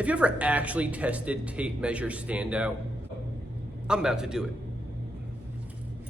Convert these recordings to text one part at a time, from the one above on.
Have you ever actually tested tape measure standout? I'm about to do it.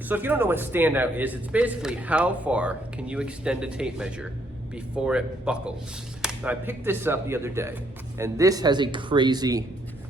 So if you don't know what standout is, it's basically how far can you extend a tape measure before it buckles. Now, I picked this up the other day, and this has a crazy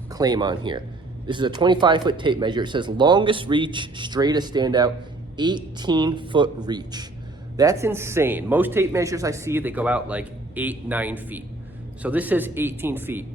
claim on here. This is a 25-foot tape measure. It says longest reach, straightest standout, 18-foot reach. That's insane. Most tape measures I see, they go out like 8, 9 feet. So this says 18 feet.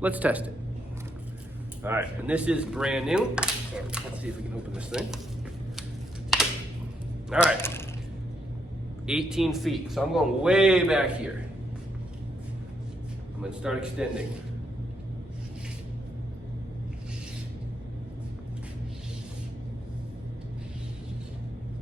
Let's test it. All right, and this is brand new. Let's see if we can open this thing. All right, 18 feet. So I'm going way back here. I'm gonna start extending.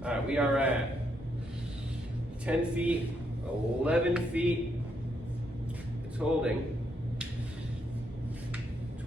All right, we are at 10 feet, 11 feet. It's holding.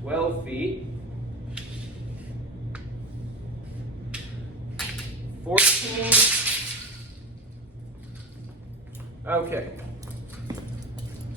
12 feet. 14. Okay.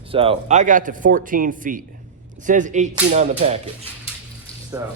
So I got to 14 feet. It says 18 on the package. So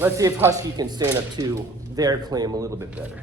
let's see if Husky can stand up to their claim a little bit better.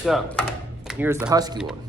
So here's the Husky one,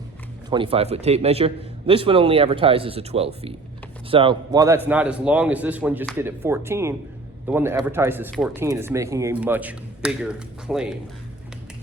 25-foot tape measure. This one only advertises at 12 feet. So while that's not as long as this one just did at 14, the one that advertises 14 is making a much bigger claim.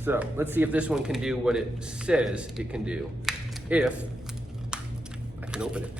So let's see if this one can do what it says it can do, if I can open it.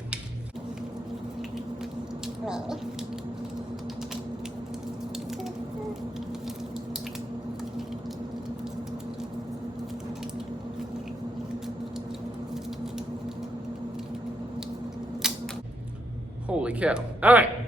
Holy cow. All right,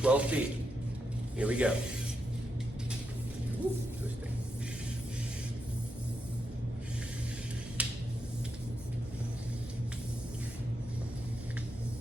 12 feet. Here we go. Twisting.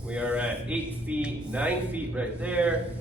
We are at 8 feet, 9 feet right there.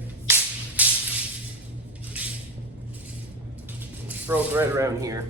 Broke right around here.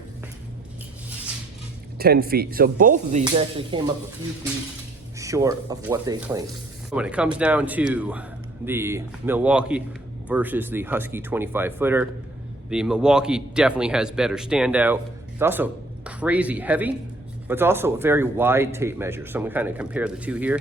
10 feet. So both of these actually came up a few feet short of what they claimed. When it comes down to the Milwaukee versus the Husky 25-footer, the Milwaukee definitely has better standout. It's also crazy heavy, but it's also a very wide tape measure. So I'm gonna kind of compare the two here.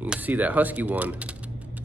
You can see that Husky one,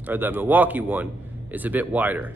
or the Milwaukee one, is a bit wider.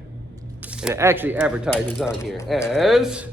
And it actually advertises on here as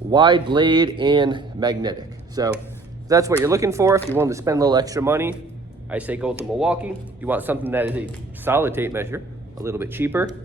wide blade and magnetic. So if that's what you're looking for. If you want to spend a little extra money, I say go with the Milwaukee. You want something that is a solid tape measure, a little bit cheaper,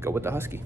go with the Husky.